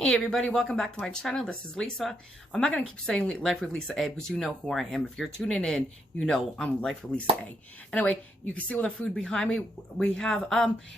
Hey everybody, welcome back to my channel. This is Lisa. I'm not going to keep saying Life with Lisa A because you know who I am. If you're tuning in, you know I'm Life with Lisa A. Anyway, you can see all the food behind me. We have,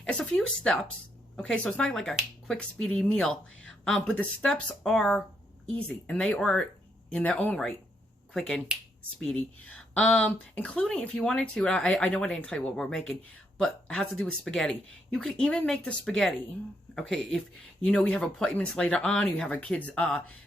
it's a few steps. Okay, so it's not like a quick, speedy meal. But the steps are easy and they are in their own right, quick and speedy. Including if you wanted to, I know I didn't tell you what we're making, but it has to do with spaghetti. You could even make the spaghetti, okay, if you know you have appointments later on, you have a kid's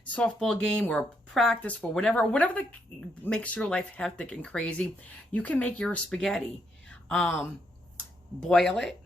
softball game or practice for whatever that makes your life hectic and crazy, you can make your spaghetti. Boil it,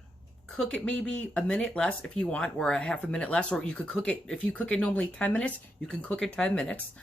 cook it maybe a minute less if you want, or a half a minute less, or you could cook it, if you cook it normally 10 minutes, you can cook it 10 minutes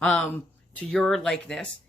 to your likeness,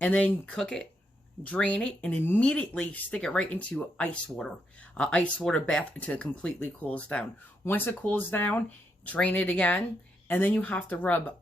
and then cook it, drain it, and immediately stick it right into ice water bath until it completely cools down. Once it cools down, drain it again, and then you have to rub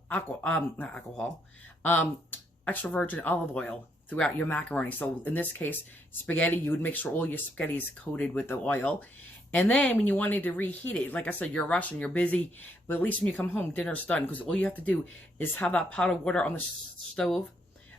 extra virgin olive oil throughout your macaroni. So in this case, spaghetti, you would make sure all your spaghetti is coated with the oil. And then when you wanted to reheat it, like I said, you're rushing, you're busy, but at least when you come home, dinner's done, because all you have to do is have that pot of water on the stove,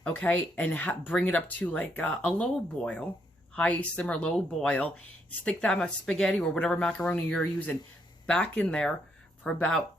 okay, and bring it up to like a low boil, high simmer, low boil. Stick that spaghetti or whatever macaroni you're using back in there for about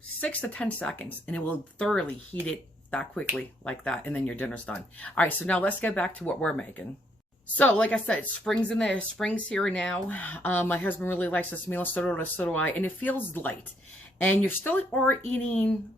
6 to 10 seconds, and it will thoroughly heat it that quickly like that, and then your dinner's done. All right, so now let's get back to what we're making. So like I said, spring's in there, spring's here now. My husband really likes this meal, so do I, and it feels light, and you're still eating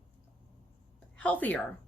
healthier,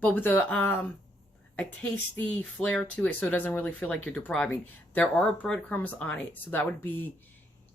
but with a tasty flair to it, so it doesn't really feel like you're depriving. There are breadcrumbs on it, so that would be,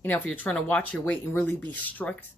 you know, if you're trying to watch your weight and really be strict,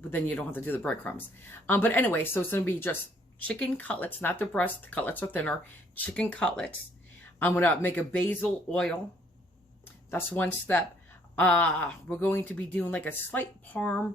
but then you don't have to do the breadcrumbs. But anyway, so it's going to be just chicken cutlets, not the breast. The cutlets are thinner. Chicken cutlets. I'm going to make a basil oil. That's one step. We're going to be doing like a slight parm.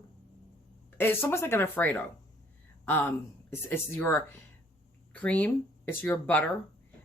It's almost like an Alfredo. It's your cream, it's your butter,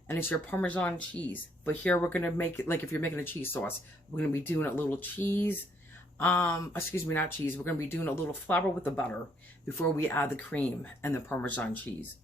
and it's your Parmesan cheese. But here we're going to make it like if you're making a cheese sauce. We're going to be doing a little cheese. Excuse me, not cheese. We're going to be doing a little flour with the butter before we add the cream and the Parmesan cheese.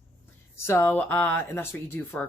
So, and that's what you do for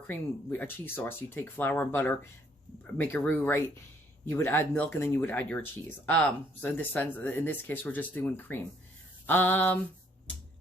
a cheese sauce. You take flour and butter, make a roux, right? You would add milk, and then you would add your cheese. So in this case, we're just doing cream.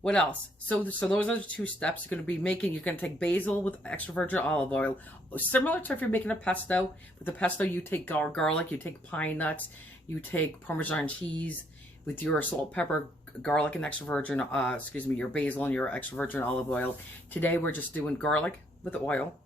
What else? So those are the two steps you're going to be making. You're going to take basil with extra virgin olive oil. Similar to if you're making a pesto. With the pesto, you take garlic, you take pine nuts, you take Parmesan cheese with your salt, pepper, garlic, and extra virgin, your basil and your extra virgin olive oil. Today, we're just doing garlic with oil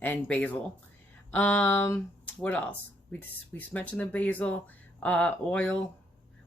and basil. What else? We mentioned the basil oil.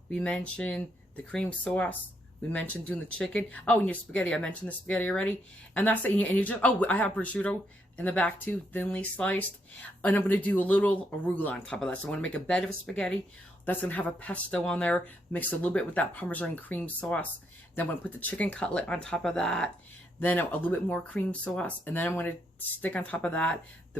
We mentioned the cream sauce. We mentioned doing the chicken. Oh, and your spaghetti. I mentioned the spaghetti already. And that's it. And you just, oh, I have prosciutto in the back too, thinly sliced. And I'm going to do a little arugula on top of that. So I'm going to make a bed of spaghetti. That's going to have a pesto on there. Mix a little bit with that Parmesan cream sauce. Then I'm going to put the chicken cutlet on top of that. Then a little bit more cream sauce. And then I'm going to stick on top of that the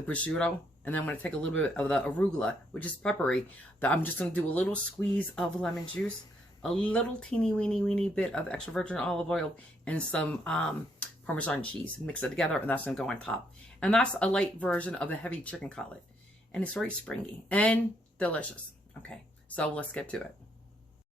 prosciutto. And then I'm going to take a little bit of the arugula, which is peppery. I'm just going to do a little squeeze of lemon juice, a little teeny weeny bit of extra virgin olive oil, and some Parmesan cheese. Mix it together, and that's going to go on top. And that's a light version of a heavy chicken cutlet. And it's very springy and delicious. Okay, so let's get to it.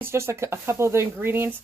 It's just a couple of the ingredients.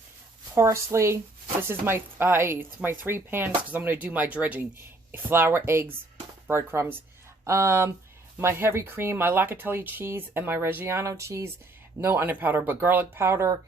Parsley. This is my 3 pans because I'm going to do my dredging. Flour, eggs, breadcrumbs. My heavy cream, my Locatelli cheese, and my Reggiano cheese. No onion powder, but garlic powder.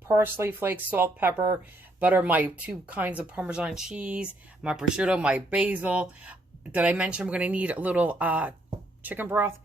Parsley flakes, salt, pepper, butter, my 2 kinds of Parmesan cheese, my prosciutto, my basil. Did I mention we're going to need a little chicken broth?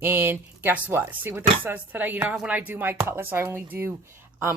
And guess what? See what this says today? You know how when I do my cutlets, I only do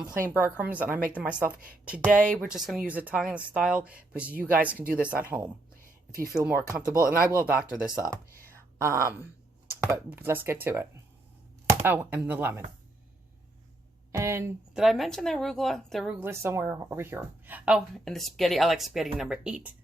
plain breadcrumbs and I make them myself. Today, we're just going to use Italian style because you guys can do this at home if you feel more comfortable. And I will doctor this up. But let's get to it. Oh, and the lemon. And did I mention the arugula? The arugula is somewhere over here. Oh, and the spaghetti. I like spaghetti number 8.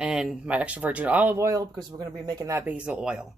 And my extra virgin olive oil because we're going to be making that basil oil.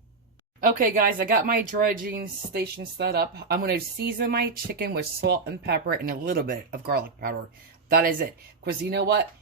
Okay, guys, I got my dredging station set up. I'm going to season my chicken with salt and pepper and a little bit of garlic powder. That is it. Because you know what?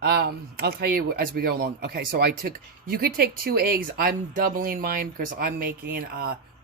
I'll tell you as we go along. Okay, so you could take 2 eggs. I'm doubling mine because I'm making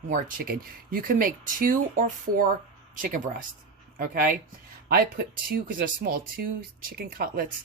more chicken. You can make 2 or 4 chicken breasts. Okay, I put 2 because they're small. 2 chicken cutlets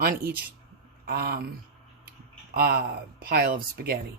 on each pile of spaghetti.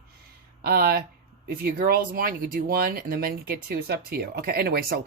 If you girls want, you could do 1, and the men can get 2. It's up to you. Okay, anyway, so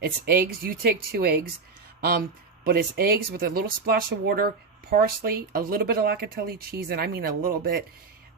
it's eggs. You take 2 eggs. But it's eggs with a little splash of water, parsley, a little bit of locatelli cheese, and I mean a little bit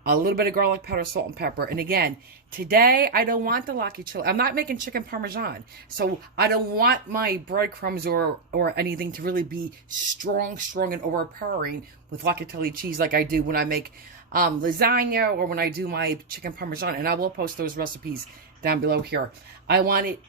of garlic powder, salt, and pepper. And again, today I don't want the locatelli. I'm not making chicken parmesan, so I don't want my breadcrumbs or anything to really be strong and overpowering with locatelli cheese like I do when I make lasagna or when I do my chicken parmesan. And I will post those recipes down below here. I want it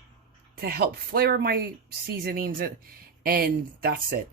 to help flavor my seasonings, and that's it.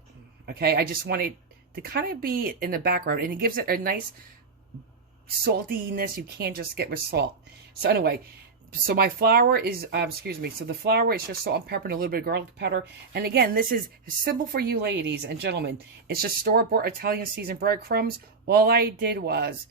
Okay, I just want it to kind of be in the background, and it gives it a nice saltiness you can't just get with salt. So anyway, so my flour is, so the flour is just salt and pepper and a little bit of garlic powder. And again, this is simple for you ladies and gentlemen. It's just store-bought Italian seasoned breadcrumbs. All I did was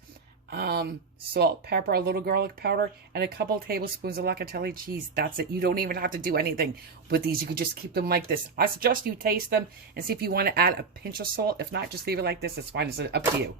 salt, pepper, a little garlic powder, and a couple tablespoons of locatelli cheese. That's it. You don't even have to do anything with these. You could just keep them like this. I suggest you taste them and see if you want to add a pinch of salt. If not, just leave it like this. It's fine. It's up to you.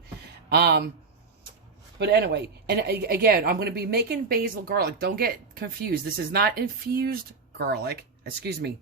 But anyway, and again, I'm going to be making basil garlic. Don't get confused. This is not infused garlic. Excuse me.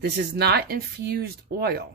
This is not infused oil.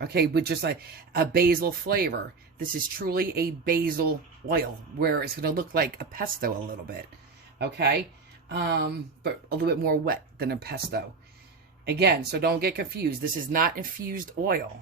Okay, with just a basil flavor. This is truly a basil oil, where it's going to look like a pesto a little bit. Okay? But a little bit more wet than a pesto. Again, so don't get confused. This is not infused oil.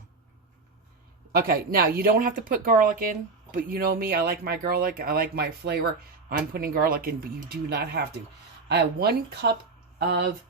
Okay, now you don't have to put garlic in, but you know me, I like my garlic, I like my flavor. I'm putting garlic in, but you do not have to. I have 1 cup of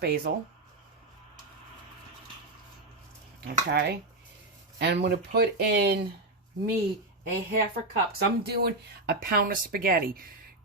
basil. Okay, and I'm going to put in a 1/2 cup. So I'm doing a pound of spaghetti.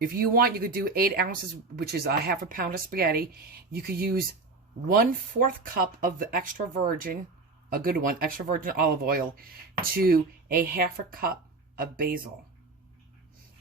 If you want, you could do 8 ounces, which is a 1/2 pound of spaghetti. You could use 1/4 cup of the extra virgin, a good one, extra virgin olive oil, to a 1/2 cup of basil.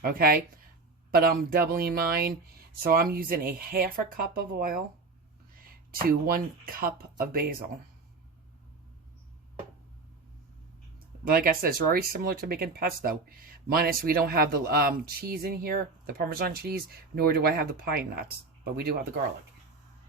Okay, but I'm doubling mine, so I'm using a 1/2 cup of oil to 1 cup of basil. Like I said, it's very similar to making pesto, minus we don't have the cheese in here, the Parmesan cheese, nor do I have the pine nuts, but we do have the garlic.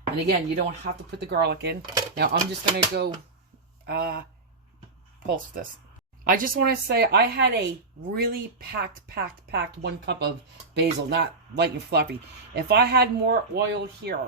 And again, you don't have to put the garlic in. Now, I'm just going to go pulse this. I just want to say I had a really packed 1 cup of basil, not light and fluffy. If I had more oil here,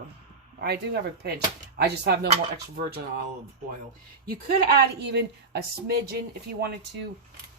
I do have a pinch. I just have no more extra virgin olive oil. You could add even a smidgen if you wanted to,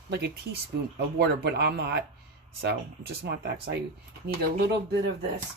like a teaspoon of water, but I'm not. So I just want that because I need a little bit of this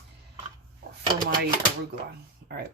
for my arugula. All right.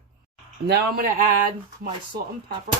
Now I'm going to add my salt and pepper.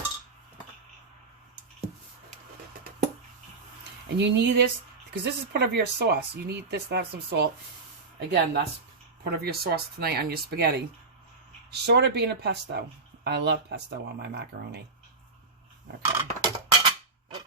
And you need this because this is part of your sauce. You need this to have some salt. Again, that's part of your sauce tonight on your spaghetti. Short of being a pesto. I love pesto on my macaroni. Okay. All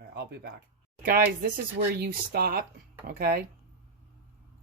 right, I'll be back. Guys, this is where you stop, okay?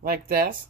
Like this.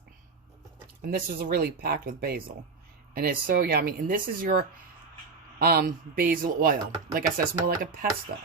And this is really packed with basil. And it's so yummy. And this is your basil oil. Like I said, it's more like a pesto.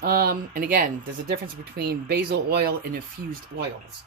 And again, there's a difference between basil oil and infused oils.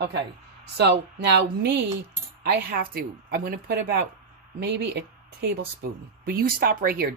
Okay, so now I'm going to put about maybe a tablespoon. But you stop right here.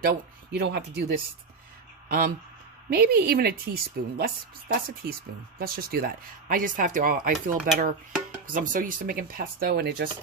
You don't have to do this. Maybe even a teaspoon. That's a teaspoon. Let's just do that. I just have to, I feel better because I'm so used to making pesto and it just,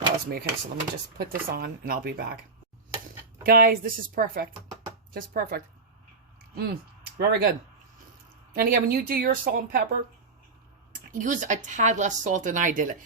bothers me. Okay, so let me just put this on and I'll be back. Guys, this is perfect. Just perfect. Very good. And again, when you do your salt and pepper, use a tad less salt than I did.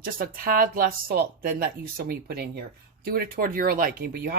Just a tad less salt than that you saw me put in here. Do it toward your liking, but you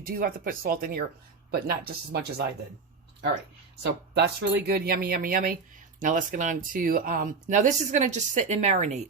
do have to put salt in here, but not just as much as I did. All right. So that's really good. Yummy, yummy, yummy. Now let's get on to, now this is going to just sit and marinate.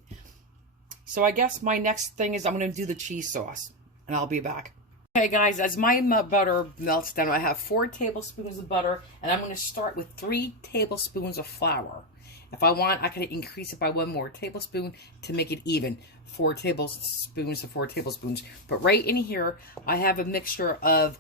So I guess my next thing is I'm going to do the cheese sauce, and I'll be back. Okay guys, as my butter melts down, I have 4 tablespoons of butter, and I'm going to start with 3 tablespoons of flour. If I want, I can increase it by 1 more tablespoon to make it even. 4 tablespoons to 4 tablespoons. But right in here, I have a mixture of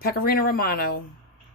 Pecorino Romano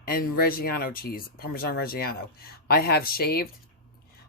and Reggiano cheese, Parmesan Reggiano. I have shaved,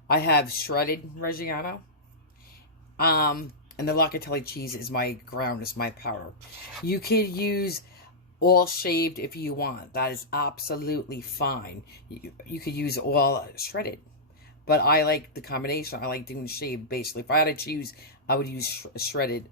I have shredded Reggiano, and the Locatelli cheese is my ground, is my powder. You could use all shaved if you want. That is absolutely fine. You could use all shredded, but I like the combination. I like doing shaved basically. If I had to choose, I would use shredded,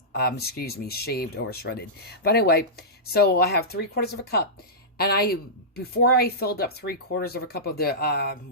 shaved over shredded. But anyway, so I have 3/4 of a cup, and before I filled up 3/4 of a cup of the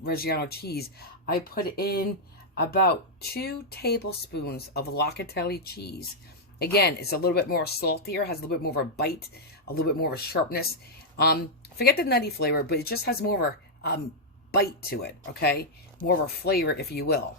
Reggiano cheese, I put in about 2 tablespoons of Locatelli cheese. Again, it's a little bit more saltier, has a little bit more of a bite, a little bit more of a sharpness. Forget the nutty flavor, but it just has more of a bite to it, okay? More of a flavor, if you will.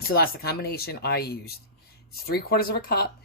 So that's the combination I used. It's 3/4 of a cup.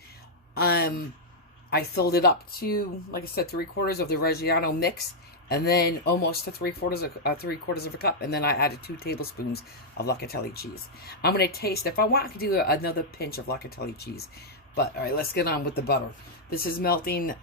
I filled it up to, like I said, 3/4 of the Reggiano mix, and then almost to 3/4 of a cup, and then I added 2 tablespoons of Locatelli cheese. I'm going to taste. If I want, I can do another pinch of Locatelli cheese. But, all right, let's get on with the butter. This is melting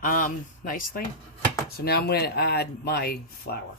nicely. So now I'm going to add my flour.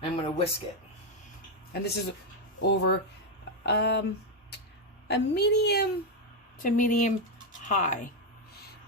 I'm going to whisk it. And this is over a medium to medium high.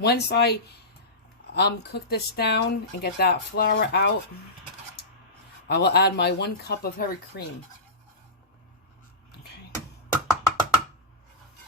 Once I cook this down and get that flour out, I will add my 1 cup of heavy cream.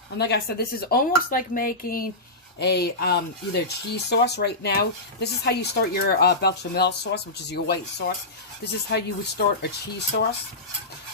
And like I said, this is almost like making a either cheese sauce right now. This is how you start your bechamel sauce, which is your white sauce. This is how you would start a cheese sauce.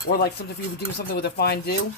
Or like something if you would do something with a fondue.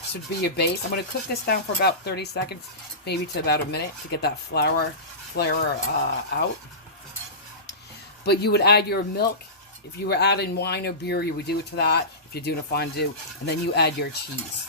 This would be your base. I'm going to cook this down for about 30 seconds, maybe to about a minute, to get that flour out. But you would add your milk. If you were adding wine or beer, you would do it to that if you're doing a fondue. And then you add your cheese.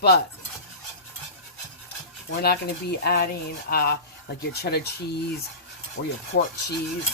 But we're not going to be adding like your cheddar cheese or your pork cheese.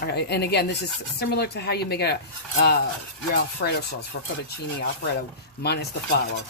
All right, and again, this is similar to how you make your Alfredo sauce for fettuccine Alfredo, minus the flour.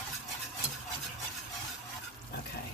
Okay.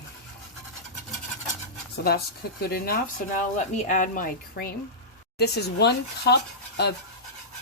So that's cooked good enough. So now let me add my cream. This is 1 cup of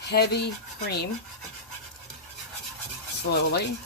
heavy cream. Slowly.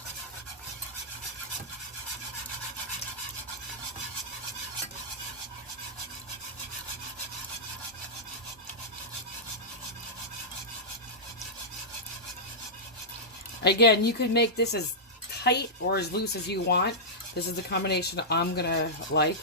Again, you could make this as tight or as loose as you want. This is the combination I'm gonna like.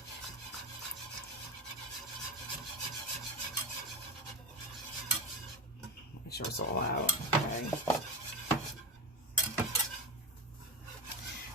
Make sure it's all out. Okay.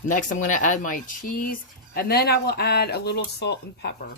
Next, I'm going to add my cheese, and then I will add a little salt and pepper.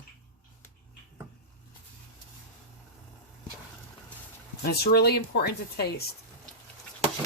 And it's really important to taste. Okay.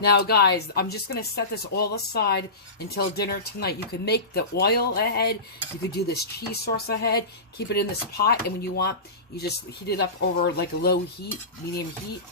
Now, guys, I'm just going to set this all aside until dinner tonight. You can make the oil ahead. You could do this cheese sauce ahead. Keep it in this pot, and when you want, you just heat it up over like a low heat, medium heat.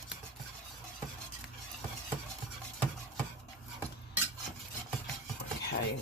Okay,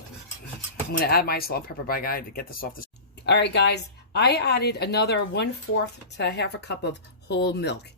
I'm going to add my salt and pepper by guy to get this off this. All right, guys, I added another 1/4 to 1/2 cup of whole milk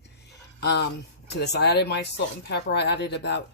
to this. I added my salt and pepper. I added about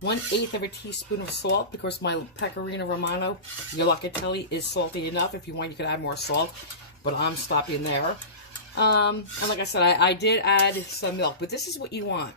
1/8 of a teaspoon of salt because my Pecorino Romano, your Locatelli, is salty enough. If you want, you could add more salt, but I'm stopping there. And like I said, I did add some milk, but this is what you want.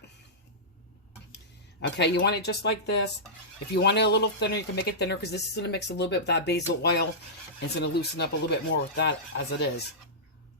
Okay, you want it just like this. If you want it a little thinner, you can make it thinner because this is going to mix a little bit with that basil oil. And it's going to loosen up a little bit more with that as it is.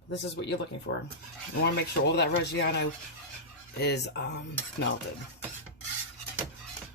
This is what you're looking for. You want to make sure all that Reggiano is melted.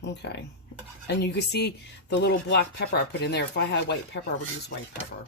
Okay. And you can see the little black pepper I put in there. If I had white pepper, I would use white pepper.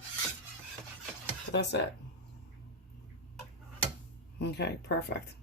That's it. Okay, perfect.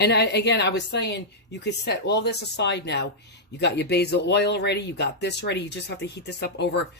And again, I was saying you could set all this aside now. You got your basil oil ready. You got this ready. You just have to heat this up over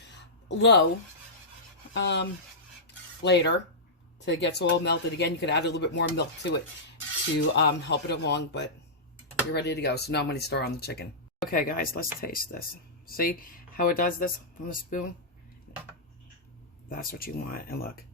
low later till it gets all melted. Again, you could add a little bit more milk to it to help it along, but you're ready to go. So now I'm going to stir on the chicken. Okay, guys, let's taste this. See how it does this on the spoon? That's what you want. And look.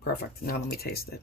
Perfect. Now let me taste it.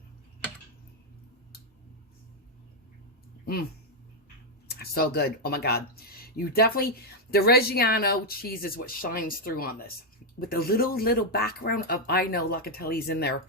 So good. Oh my God. You definitely, the Reggiano cheese is what shines through on this. With the little background of, I know Locatelli's in there.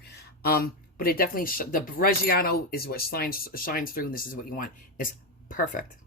But it definitely, the Reggiano is what shines through, and this is what you want. It's perfect.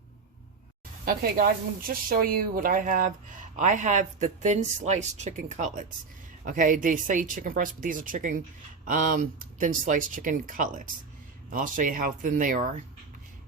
Okay, guys, I'm going to just show you what I have. I have the thin sliced chicken cutlets. Okay, they say chicken breast, but these are chicken, thin sliced chicken cutlets. And I'll show you how thin they are.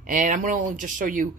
And I'm going to only just show you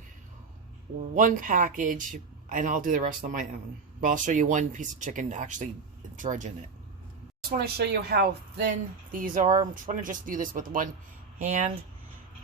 one package, and I'll do the rest on my own. But I'll show you one piece of chicken to actually drudge in it. I just want to show you how thin these are. I'm trying to just do this with one hand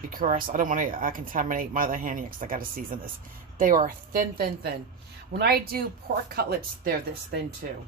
because I don't want to contaminate my other hand because I got to season this. They are thin, thin, thin. When I do pork cutlets, they're this thin too.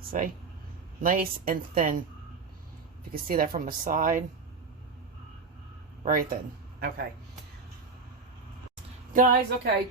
See? Nice and thin. If you can see that from the side. Very thin. Okay. Guys, okay.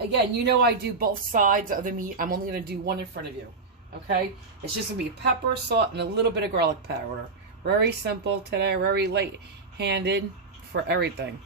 Again, you know I do both sides of the meat. I'm only going to do one in front of you. Okay? It's just going to be pepper, salt, and a little bit of garlic powder. Very simple today. Very light-handed for everything.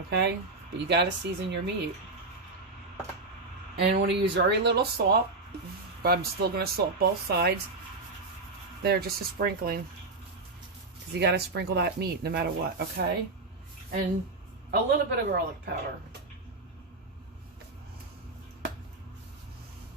Okay? But you got to season your meat. And I'm going to use very little salt. But I'm still going to salt both sides. There, just a sprinkling. Because you got to sprinkle that meat no matter what, okay? And a little bit of garlic powder.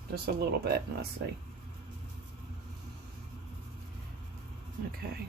Just a little bit, let's see. Okay.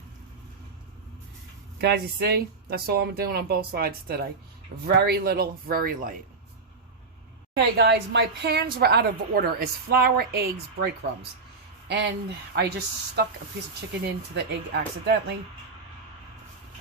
Guys, you see? That's all I'm doing on both sides today. Very little, very light. Okay, guys, my pans were out of order. It's flour, eggs, breadcrumbs. And I just stuck a piece of chicken into the egg accidentally.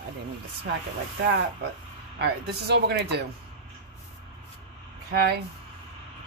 I didn't mean to smack it like that, but alright, this is what we're going to do. Okay?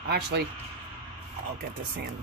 Actually, I'll get this hand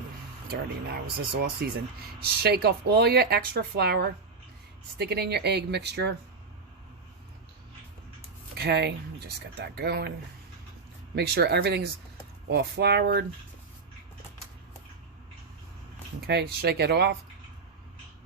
dirty now. This is all seasoned. Shake off all your extra flour. Stick it in your egg mixture. Okay, just got that going. Make sure everything's all floured. Okay, shake it off.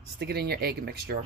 Stick it in your egg mixture.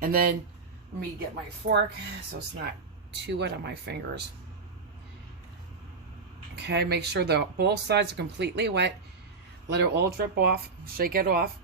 And then, let me get my fork so it's not too wet on my fingers. Okay, make sure both sides are completely wet. Let it all drip off. Shake it off.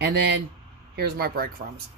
And then, here's my breadcrumbs.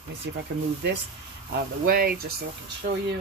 Let me see if I can move this out of the way just so I can show you.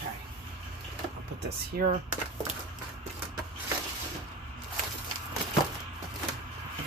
Okay, I'll put this here.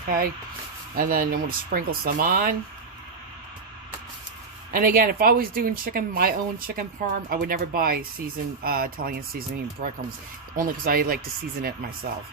Okay, and then I'm going to sprinkle some on. And again, if I was doing my own chicken parm, I would never buy seasoned Italian seasoning breadcrumbs, only because I like to season it myself.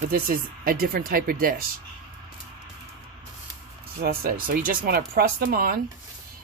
But this is a different type of dish. So that's it. So you just want to press them on.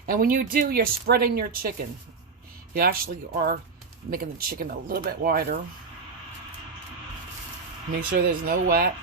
And when you do, you're spreading your chicken. You actually are making the chicken a little bit wider. Make sure there's no wet.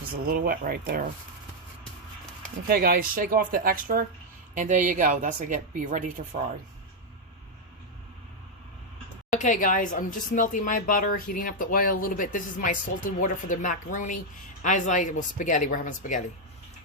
There's a little wet right there. Okay, guys, shake off the extra, and there you go. That's gonna be ready to fry. Okay, guys, I'm just melting my butter, heating up the oil a little bit. This is my salted water for the macaroni. Spaghetti. We're having spaghetti.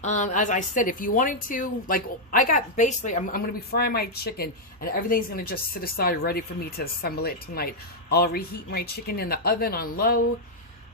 As I said, if you wanted to, like, I got basically, I'm going to be frying my chicken, and everything's going to just sit aside ready for me to assemble it tonight. I'll reheat my chicken in the oven on low.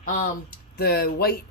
The white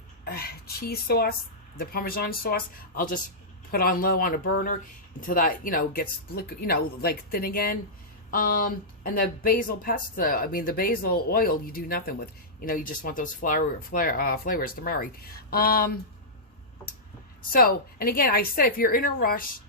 cheese sauce, the Parmesan sauce, I'll just put on low on a burner until that, gets liquid, like thin again. And the basil pesto, the basil oil, you do nothing with. You just want those flavors to marry. So, and again, I said, if you're in a rush,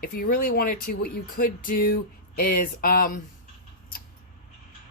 if you really wanted to, what you could do is,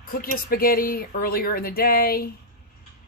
cook your spaghetti earlier in the day.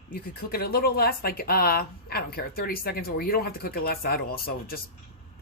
You could cook it a little less, like, I don't care, 30 seconds, or you don't have to cook it less at all. So just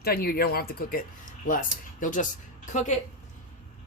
then you don't have to cook it less. You'll just cook it,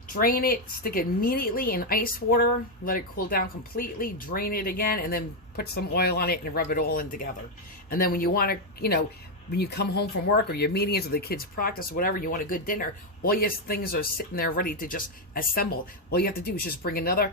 drain it, stick it immediately in ice water, let it cool down completely, drain it again, and then put some oil on it and rub it all in together. And then when you want to, you know, when you come home from work or your meetings or the kids' practice or whatever, you want a good dinner, all your things are sitting there ready to just assemble. All you have to do is just bring another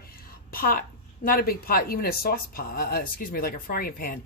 pot, not a big pot, even a sauce pot, like a frying pan,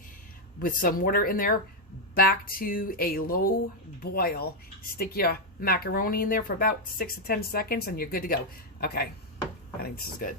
with some water in there, back to a low boil. Stick your macaroni in there for about 6 to 10 seconds and you're good to go. Okay, I think this is good.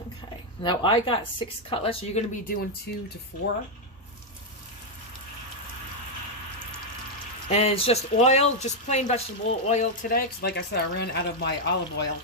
Okay, now I got 6 cutlets, so you're going to be doing 2 to 4. And it's just oil, just plain vegetable oil today, because like I said, I ran out of my olive oil.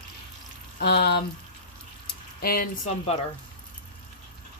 And some butter.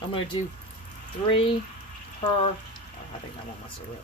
I'm going to do 3 per... Oh, I think that one must have ripped.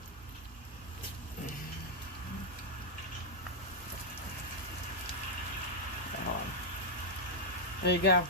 There you go.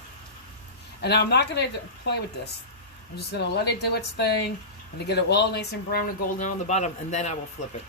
And now I'm not going to play with this. I'm just going to let it do its thing. I'm going to get it all nice and brown and golden on the bottom, and then I will flip it.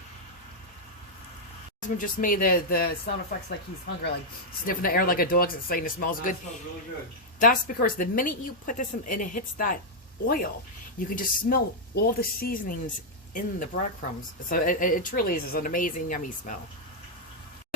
Just made the sound effects like he's hungry, like sniffing the air like a dog and saying it smells good. It smells really good. That's because the minute you put this in and it hits that oil, you can just smell all the seasonings in the breadcrumbs. So it truly is an amazing, yummy smell.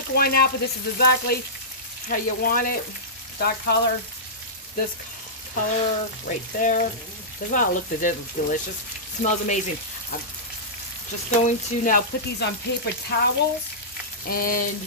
Why not? But this is exactly how you want it. That color, this color right there. Does not look delicious. Smells amazing. I'm just going to now put these on paper towels and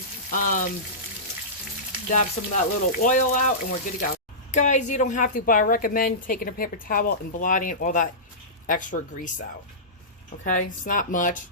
dab some of that little oil out, and we're good to go. Guys, you don't have to, but I recommend taking a paper towel and blotting all that extra grease out. Okay, it's not much,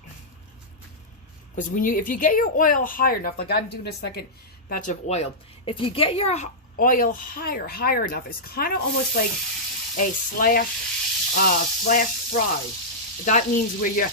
because if you get your oil higher enough, like I'm doing a second batch of oil, if you get your oil higher enough, it's kind of almost like a flash fry. That means where you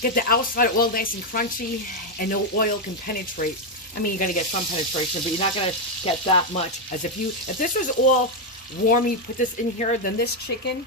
get the outside oil nice and crunchy and no oil can penetrate. I mean, you're going to get some penetration, but you're not going to get that much. As if this is all warm, you put this in here, then this chicken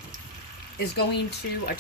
is going to, I'm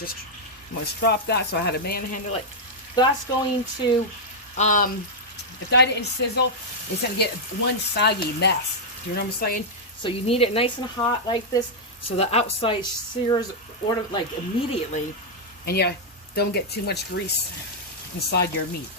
going to drop that so I had to manhandle it. That's going to, if that didn't sizzle, it's going to get one soggy mess. Do you know what I'm saying? So you need it nice and hot like this, so the outside sears like immediately, and you don't get too much grease inside your meat.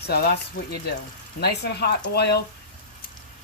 So that's what you do. Nice and hot oil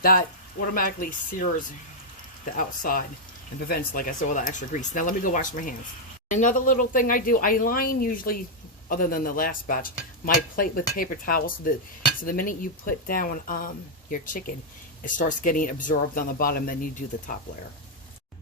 that automatically sears the outside and prevents, like I said, all that extra grease. Now let me go wash my hands. Another little thing I do, I line usually, other than the last batch, my plate with paper towels so the minute you put down your chicken, it starts getting absorbed on the bottom, then you do the top layer.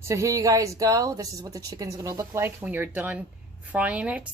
So here you guys go. This is what the chicken's going to look like when you're done frying it.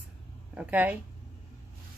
Okay?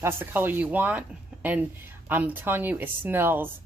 That's the color you want. And I'm telling you, it smells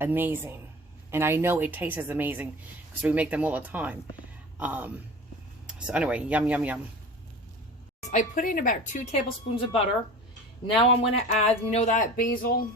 amazing. And I know it tastes amazing because we make them all the time. So anyway, yum, yum, yum. I put in about 2 tablespoons of butter. Now I'm going to add, you know that basil?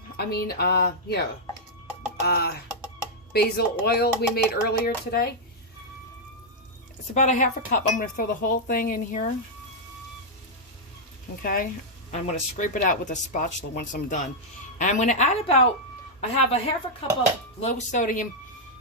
Basil oil we made earlier today. It's about a ½ cup. I'm going to throw the whole thing in here. Okay? I'm going to scrape it out with a spatula once I'm done. And I'm going to add I have a ½ cup of low sodium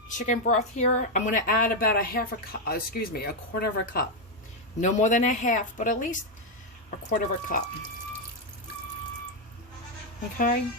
chicken broth here. I'm going to add about a quarter of a cup. No more than a half, but at least a quarter of a cup. Okay?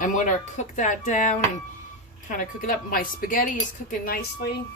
I'm going to cook that down and kind of cook it up. My spaghetti is cooking nicely.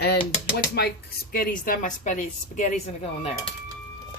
And once my spaghetti's done, my spaghetti's going to go in there.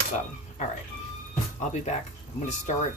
So, alright. I'll be back. I'm going to stir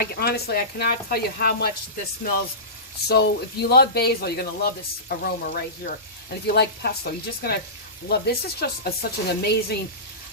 it. Honestly, I cannot tell you how much this smells. So, if you love basil, you're going to love this aroma right here. And if you like pesto, you're just going to love this. Is just such an amazing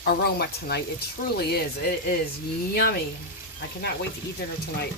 aroma tonight. It truly is. It is yummy. I cannot wait to eat dinner tonight.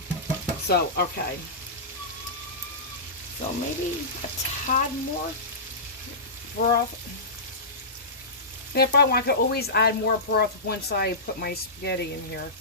So, okay. So, maybe a tad more broth. And if I want, I could always add more broth once I put my spaghetti in here.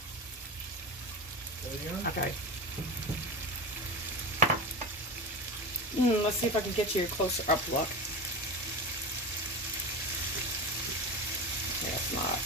Okay. Let's see if I can get you a closer up look. Yeah, it's not.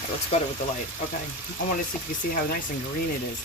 That looks better with the light. Okay. I want to see if you can see how nice and green it is.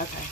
Okay.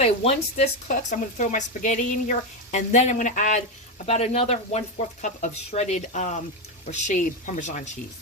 Okay, once this cooks, I'm going to throw my spaghetti in here, and then I'm going to add about another 1/4 cup of shredded or shaved Parmesan cheese.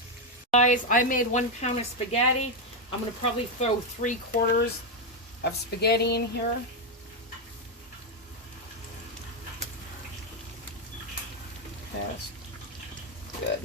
Guys, I made 1 pound of spaghetti. I'm going to probably throw 3/4 of spaghetti in here. Okay, that's good.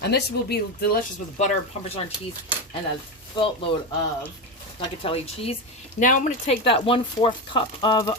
And this will be delicious with butter, Parmesan cheese, and a boatload of tagliatelle cheese. Now I'm going to take that 1/4 cup of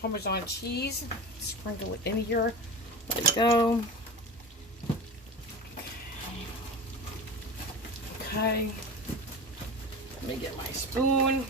Parmesan cheese, sprinkle it in here. Let it go. Okay. Let me get my spoon.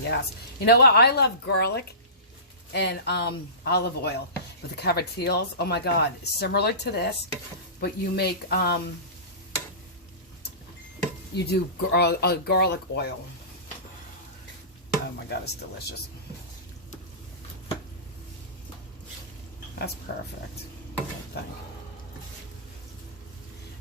Yes. You know what? I love garlic and olive oil with the cavatellis. Oh my God. Similar to this, but you make, you do garlic oil. Oh my God, it's delicious. That's perfect. Thank you.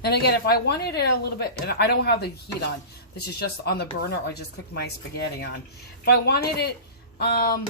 And again, if I wanted it a little bit, and I don't have the heat on, this is just on the burner, I just cooked my spaghetti on. If I wanted it a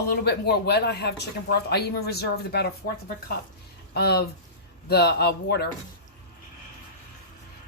little bit more wet, I have chicken broth. I even reserved about 1/4 cup of the water.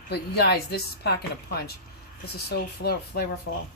But you guys, this is packing a punch. This is so flavorful.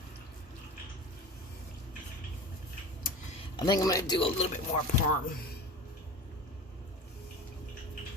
I think I'm going to do a little bit more parm.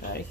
Okay.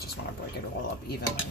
Just want to break it all up evenly.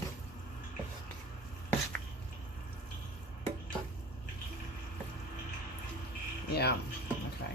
Yeah, okay.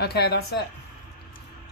Okay, that's it.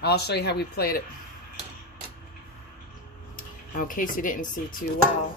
I'll show you how we played it. In case you didn't see too well.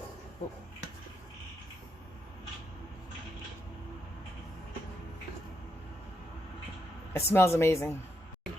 It smells amazing.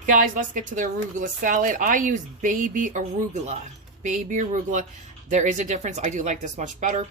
Guys, let's get to the arugula salad. I use baby arugula. Baby arugula. There is a difference. I do like this much better.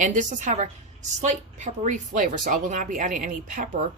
And this does have a slight peppery flavor, so I will not be adding any pepper.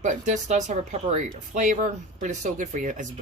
But this does have a peppery flavor, but it's so good for you as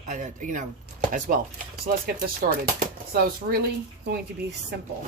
you know, as well. So let's get this started. So it's really going to be simple.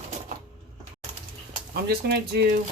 I'm just going to do,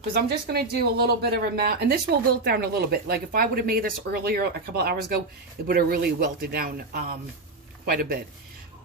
because I'm just going to do a little bit of amount, and this will wilt down a little bit. Like if I would have made this earlier, a couple hours ago, it would have really wilted down quite a bit.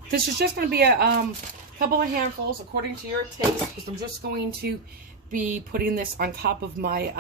This is just going to be a couple of handfuls according to your taste, because I'm just going to be putting this on top of my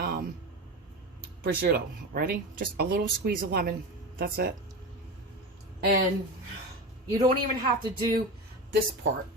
prosciutto. Ready? Just a little squeeze of lemon. That's it. And you don't even have to do this part.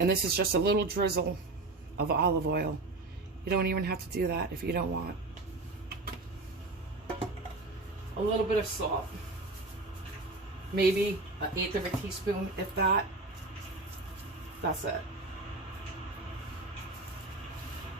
And this is just a little drizzle of olive oil. You don't even have to do that if you don't want. A little bit of salt. Maybe 1/8 of a teaspoon, if that. That's it.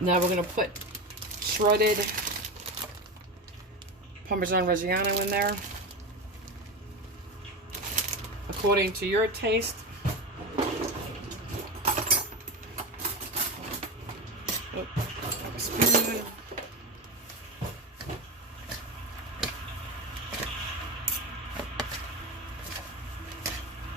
Now we're going to put shredded Parmesan Reggiano in there, according to your taste. A spoon.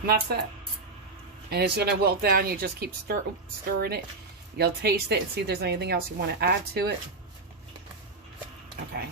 And that's it. And it's going to wilt down. You just keep stirring it. You'll taste it and see if there's anything else you want to add to it. Okay.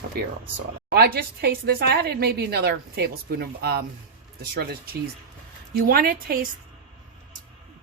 Hope you're all sorted. I just tasted this. I added maybe another tablespoon of the shredded cheese. You want to taste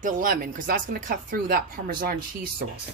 the lemon, because that's going to cut through that Parmesan cheese sauce.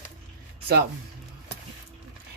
So,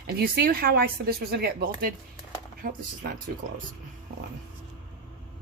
and you see how I said this was going to get wilted? I hope this is not too close. Hold on.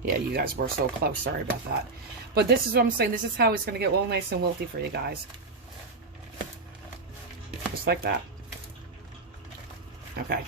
Yeah, you guys were so close. Sorry about that. But this is what I'm saying. This is how it's going to get all nice and wilty for you guys. Just like that. Okay.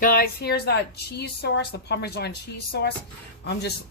Guys, here's that cheese sauce, the Parmesan cheese sauce. I'm just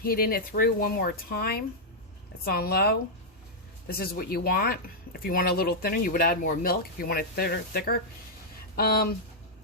heating it through one more time. It's on low. This is what you want. If you want a little thinner, you would add more milk. If you want it thicker,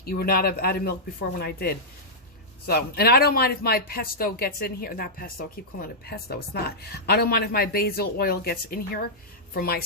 you would not have added milk before when I did. So, and I don't mind if my pesto gets in here. Not pesto, I keep calling it pesto. It's not. I don't mind if my basil oil gets in here from my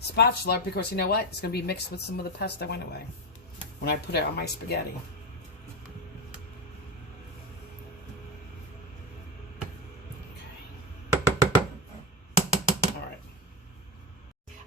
spatula, because you know what? It's going to be mixed with some of the pesto anyway when I put it on my spaghetti. Okay. All right.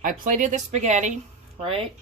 I plated the spaghetti, right?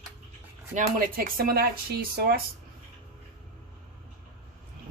Now I'm going to take some of that cheese sauce,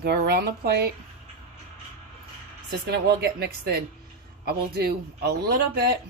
go around the plate. So it's going to all get mixed in. I will do a little bit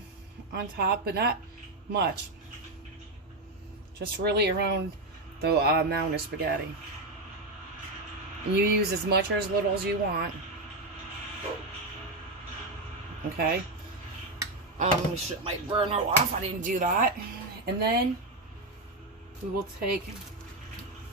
on top, but not much. Just really around the amount of spaghetti. And you use as much or as little as you want. Okay. Let me shut my burner off. I didn't do that. And then we will take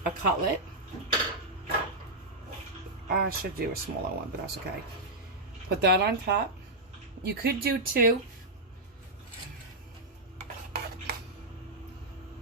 a cutlet. I should do a smaller one, but that's okay. Put that on top. You could do 2.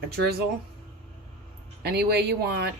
A drizzle. Any way you want.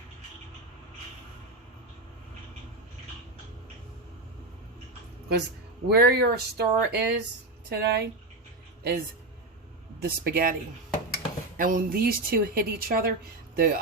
Because where your star is today is the spaghetti. And when these two hit each other, the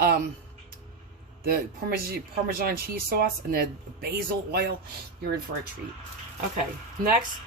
Parmesan cheese sauce and the basil oil, you're in for a treat. Okay, next,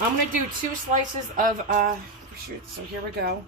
I'm going to do 2 slices of prosciutto. So here we go.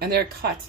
And they're cut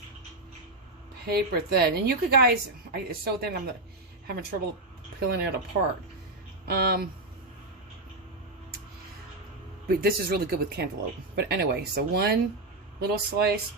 paper thin. And you could guys, it's so thin I'm having trouble peeling it apart. But this is really good with cantaloupe. But anyway, so 1 little slice.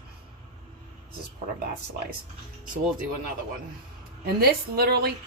This is part of that slice. So we'll do another one. And this literally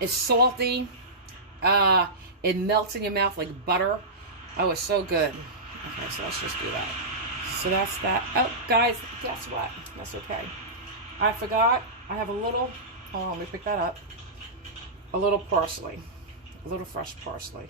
is salty. It melts in your mouth like butter. Oh, it's so good. Okay, so let's just do that. So that's that. Oh, guys, guess what? That's okay. I forgot. I have a little, hold on, let me pick that up. A little parsley. A little fresh parsley.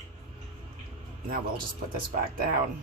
Now we'll just put this back down.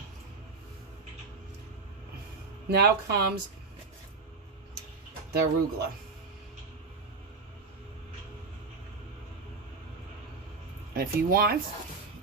Now comes the arugula. And if you want,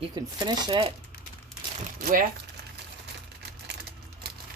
you can finish it with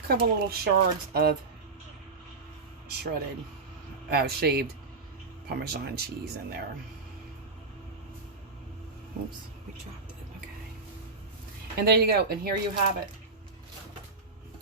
a couple little shards of shredded, shaved Parmesan cheese in there. Oops, we dropped it. Okay. And there you go. And here you have it.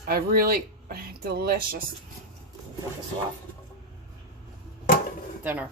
A really delicious, put this off, dinner.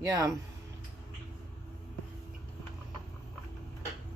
Yum.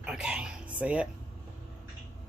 Okay, see it?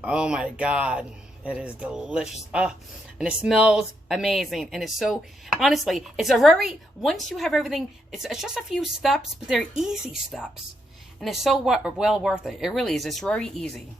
Oh my God, it is delicious. Oh, and it smells amazing. And it's so, honestly, it's a very, once you have everything, it's just a few steps, but they're easy steps. And it's so well worth it. It really is. It's very easy.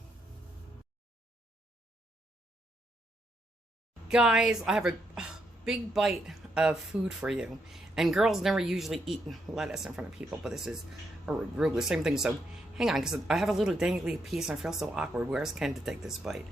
Guys, I have a big bite of food for you. And girls never usually eat lettuce in front of people, but this is arugula, same thing. So hang on, because I have a little dangly piece and I feel so awkward. Where's Ken to take this bite?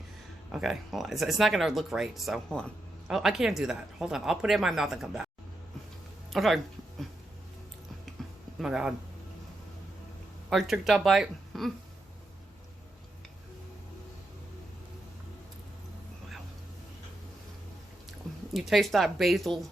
Okay, hold on. It's not going to look right, so hold on. Oh, I can't do that. Hold on. I'll put it in my mouth and come back. Okay. Oh my God. I took that bite. Wow. You taste that basil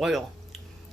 oil.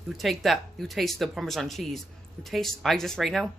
You take that, you taste the Parmesan cheese. You taste, right now,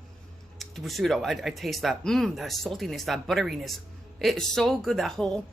the prosciutto. I taste that, that saltiness, that butteriness. It's so good, that whole,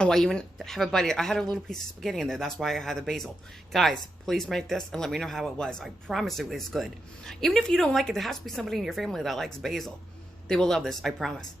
oh, I even have a bite. I had a little piece of spaghetti in there. That's why I had the basil. Guys, please make this and let me know how it was. I promise it is good. Even if you don't like it, there has to be somebody in your family that likes basil. They will love this, I promise.